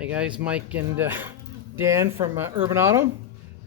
Hey guys, Mike and Dan from Urban Auto,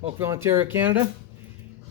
Oakville, Ontario, Canada.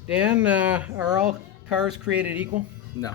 Dan, are all cars created equal? No.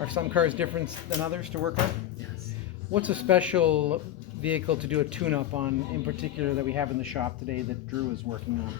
Are some cars different than others to work on? Yes. What's a special vehicle to do a tune-up on, in particular, that we have in the shop today that Drew is working on?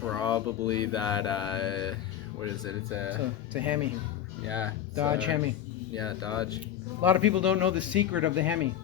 Probably that, what is it? It's a HEMI. Yeah. Dodge HEMI. Yeah, Dodge. A lot of people don't know the secret of the HEMI.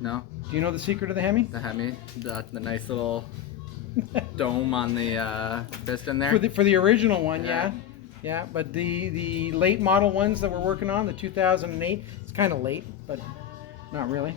No? Do you know the secret of the HEMI? The HEMI, the nice little dome on the piston there. For the original one, yeah. Yeah, but the late model ones that we're working on, the 2008, it's kind of late, but not really. Do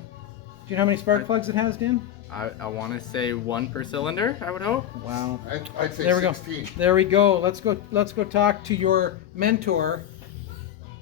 you know how many spark plugs it has, Dan? I want to say 1 per cylinder, I would hope. Wow. I'd say there we 16. Go. There we go. Let's go talk to your mentor,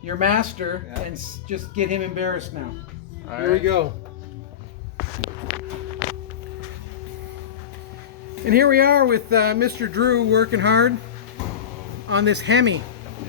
your master, and just get him embarrassed now. All Here we go. And here we are with Mr. Drew working hard on this HEMI.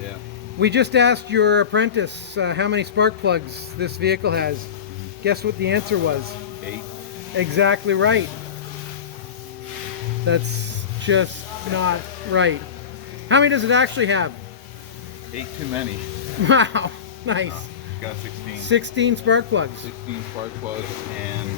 Yeah. We just asked your apprentice how many spark plugs this vehicle has. Guess what the answer was? 8. Exactly right. That's just not right. How many does it actually have? 8 too many. Wow, nice. Got 16. 16 spark plugs. 16 spark plugs and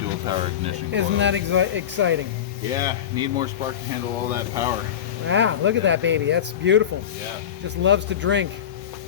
dual tower ignition. Isn't that exciting? Yeah, need more spark to handle all that power. Wow, look at that baby. That's beautiful. Yeah. Just loves to drink.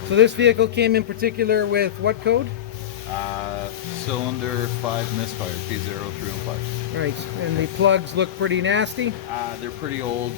So this vehicle came in particular with what code? Cylinder 5 Misfire, P0305. Right, and the plugs look pretty nasty. They're pretty old.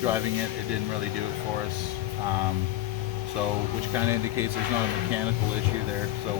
Driving it didn't really do it for us. Which kind of indicates there's not a mechanical issue there. So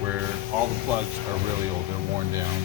where all the plugs are really old, they're worn down.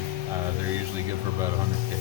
They're usually good for about 100K.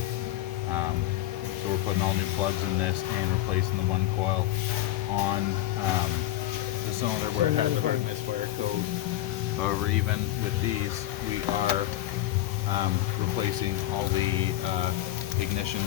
So we're putting all new plugs in this and replacing the one coil on the cylinder where it had the right misfire code. However, even with these, we are replacing all the ignition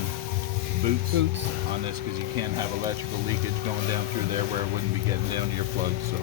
boots on this because you can have electrical leakage going down through there where it wouldn't be getting down to your plugs. So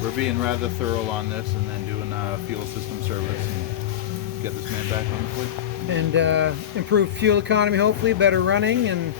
we're being rather thorough on this and then doing a fuel system service and get this man back on the fleet. And improved fuel economy, hopefully, better running, and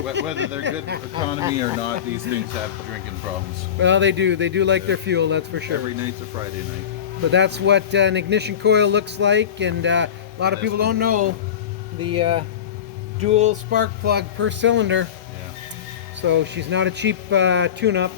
Whether they're good economy or not, these things have drinking problems. well, they do like their fuel, that's for sure. Every night's a Friday night. But that's what an ignition coil looks like, and a lot of people don't know the dual spark plug per cylinder. Yeah. So she's not a cheap tune-up,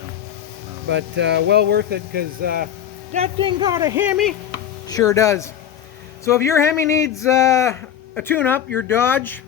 but well worth it because that thing got a HEMI. Sure does. So if your HEMI needs a tune-up, your Dodge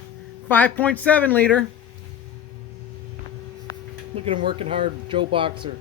5.7 liter. Look at him working hard, Joe Boxer.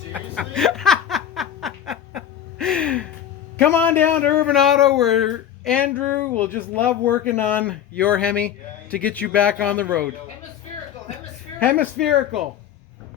Seriously? Come on down to Urban Auto where Andrew will just love working on your HEMI to get you back on the road. Hemispherical.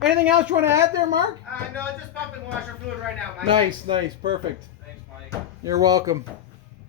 Anything else you want to add there, Mark? No, just pumping washer fluid right now, Mike. Nice, perfect. Thanks, Mike. You're welcome.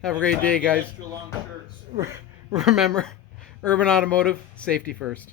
Have a great day, guys. Extra long shirts. Remember, Urban Automotive, safety first.